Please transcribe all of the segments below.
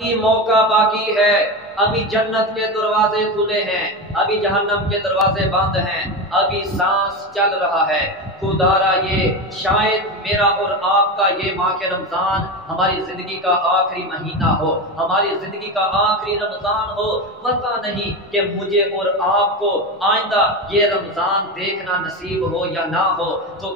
موقع باقی ہے، ابھی جنت کے دروازے کھلے ہیں، ابھی جہنم کے دروازے بند ہیں، ابھی سانس چل رہا ہے۔ خدارا یہ شاید میرا اور آپ کا یہ ماہ کے رمضان ہماری زندگی کا آخری مہینہ ہو، ہماری زندگی کا آخری رمضان ہو، پتہ نہیں کہ مجھے اور آپ کو آئندہ یہ رمضان دیکھنا نصیب ہو یا نہ ہو۔ تو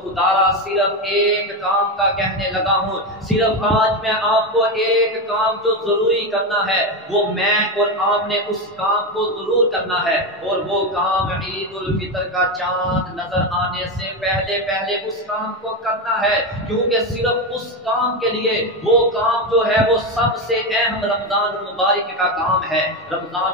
خدارا صرف ایک کام کا کہنے لگا ہوں، صرف آج میں آپ کو ایک کام جو ضروری کرنا ہے، وہ میں اور آپ نے اس کام کو ضرور کرنا ہے، اور وہ کام عید الفطر کا چاند نظر آنے سے پہلے اس کام کو کرنا ہے، کیونکہ صرف اس کام کے لیے وہ کام جو ہے وہ سب سے اہم رمضان المبارک کا کام ہے۔ رمضان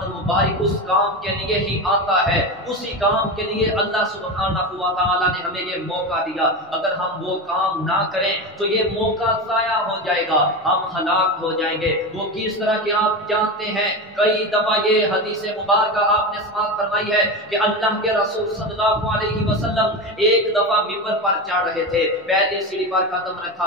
المبارک اس کام کے لیے ہی آتا ہے، اسی کام کے لیے اللہ سبحانہ و تعالی نے ہمیں یہ موقع دیا۔ اگر ہم وہ کام نہ کریں تو یہ موقع ضائع ہو جائے گا، ہم ہلاک ہو جائیں گے۔ وہ کس طرح کہ آپ جانتے ہیں، کئی دفعہ یہ حدیث مبارکہ آپ نے سماعت فرمائی ہے کہ اللہ کے رسول صلی اللہ علیہ وسلم ایک دفعہ ممبر پر چڑھ رہے تھے، پہلی سیڑھی پر قدم رکھا،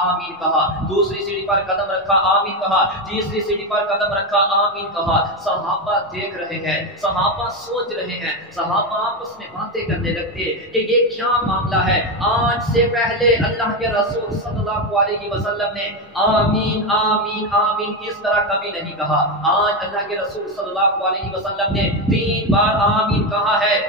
آمین کہا، دوسری سیڑھی پر قدم رکھا، آمین کہا، تیسری سیڑھی پر قدم رکھا، آمین کہا۔ صحابہ دیکھ رہے ہیں، صحابہ سوچ رہے ہیں، صحابہ آپس میں باتیں کرنے لگتے کہ یہ کیا معاملہ ہے۔ آج سے پہلے اللہ کے رسول صلی اللہ علیہ وسلم نے آمین آمین آمین اس طرح کبھی نہیں کہا۔ آج اللہ کے رسول صلی اللہ علیہ وسلم نے 3 بار آمین کہا ہے،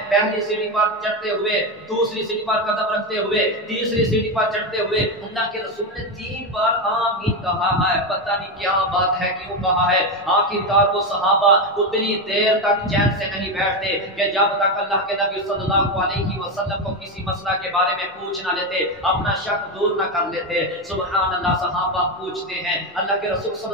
پہلی سیڑھی پر چڑھتے ہوئے، دوسری سیڑھی پر قدم رکھتے ہوئے، تیسری سیڑھی پر چڑھتے ہوئے۔ اللہ کے رسول نے 3 بار آمین کہا ہے، پتہ نہیں کیا بات ہے، کیوں کہا ہے۔ آخرکار وہ صحابہ اتنی دیر تک چین سے نہیں بیٹھتے کہ جب تک اللہ کے نبی صلی اللہ علیہ وسلم کو کسی مسئلہ کے بارے میں پوچھ نہ لیتے، اپنا شک دور نہ کر لیتے۔ سبحان اللہ، صحابہ پوچھتے ہیں، اللہ کے رسول صلی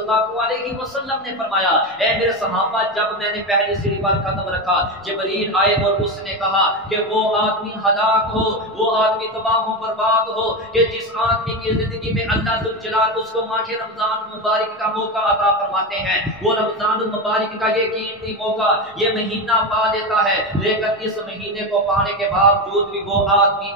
اللہ علیہ وسلم نے فرمایا، اے میرے صحابہ، جب میں نے پہلی سیڑھی پر قدم رکھا، جبریل آئے اور اس نے کہا کہ وہ آدمی ہلاک ہو، وہ آدمی تباہ و برباد ہو کہ جس آدمی کی زندگی میں اللہ ذوالجلال اس کو ماہ رمضان مبارک کا موقع عطا فرماتے ہیں۔ وہ رمضان المبارک کا یہ قیمتی موقع، یہ مہینہ پا لیتا ہے، لیکن اس مہینے کو پانے کے باوجود بھی وہ آدمی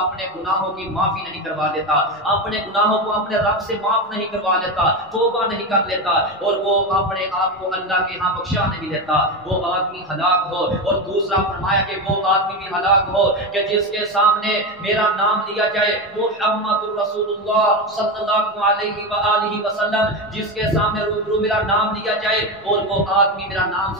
اپنے گناہوں کی معافی نہیں کروا لیتا، اپنے گناہوں کو اپنے رب سے معاف نہیں کروا لیتا، توبہ نہیں کر لیتا، اور وہ اپنے آپ کو اللہ کے ہاں بخشا نہیں لیتا، وہ آدمی ہلاک ہو۔ اور دوسرا فرمایا کہ وہ آدمی بھی ہلاک ہو کہ جس کے سامنے میرا نام لیا جائے، محمد رسول اللہ صلی اللہ علیہ وآلہ وسلم، جس کے سامنے روبرو میرا نام لیا جائے اور وہ آدمی میرا نام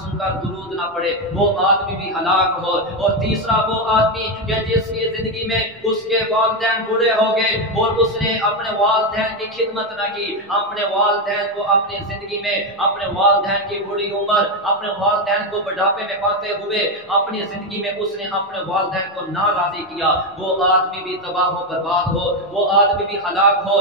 سن کر درود نہ پڑے، وہ آدمی بھی ہلاک ہو۔ اور تیسرا وہ آدمی کہ جس کی زندگی میں اس کے والدین بوڑھے ہو گئے اور اس نے اپنے والدین کی خدمت نہ کی، اپنے والدین کو اپنی زندگی میں، اپنے والدین کی بڑی عمر، اپنے والدین کو بڑھاپے میں پاتے ہوئے اپنی زندگی میں اس نے اپنے والدین کو ناراضی کیا، وہ آدمی بھی تباہ و برباد ہو، وہ آدمی بھی ہلاک ہو۔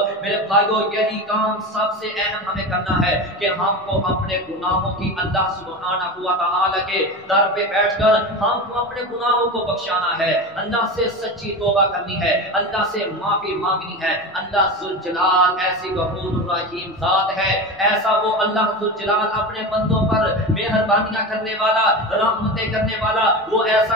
میرے بھائیو، یہی کام سب سے اہم ہمیں کرنا ہے کہ ہم کو اپنے گناہوں کی اللہ سبحانہ و تعالی کے در پہ بیٹھ کر ہم کو اپنے گناہوں کو بخشانا ہے، اللہ سے سچی توبہ کرنی ہے، اللہ سے معافی مانگنی ہے۔ اللہ ذوالجلال ایسی غفور الرحیم ذات ہے، ایسا وہ اللہ ذوالجلال اپنے بندوں پر مہربانیاں کرنے والا، رحمتیں کرنے والا، وہ ایسا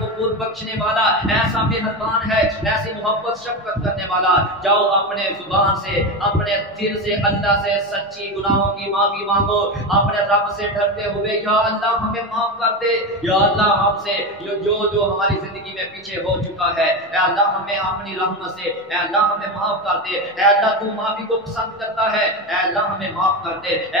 غفور بخشنے والا، ایسا مہربان ہے، ایسی محبت شفقت کرنے والا۔ جاؤ اپنے زبان سے، اپنے دل سے اللہ سے سچی گناہوں کی معافی مانگو، اپنے رب سے ڈرتے ہوئے، یا اللہ ہمیں معاف کر دے، یا اللہ ہم سے جو ہماری زندگی میں پیچھے ہو چکا ہے، اے اللہ ہمیں اپنی رحمت سے، اے اللہ ہمیں معاف کر دے، اے اللہ تو معافی کو پسند کرتا ہے، اے اللہ ہمیں معاف کر دے، اے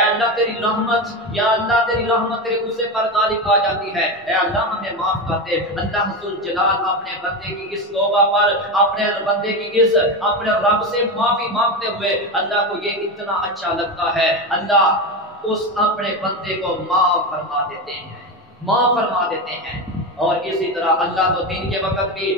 اللہ تیری رحمت، یا اللہ تیری رحمت تیرے غصے پر غالب آ جاتی ہے، اے اللہ ہمیں معاف کر دے۔ اللہ ذوالجلال اپنے بندے کی اس توبہ پر، اپنے بندے کی اس اپنے رب سے معافی مانگتے ہوئے اللہ کو یہ اتنا اچھا لگتا ہے، اللہ اس اپنے بندے کو معاف فرما دیتے ہیں، معاف فرما دیتے ہیں۔ اور اسی طرح اللہ تو دین کے وقت بھی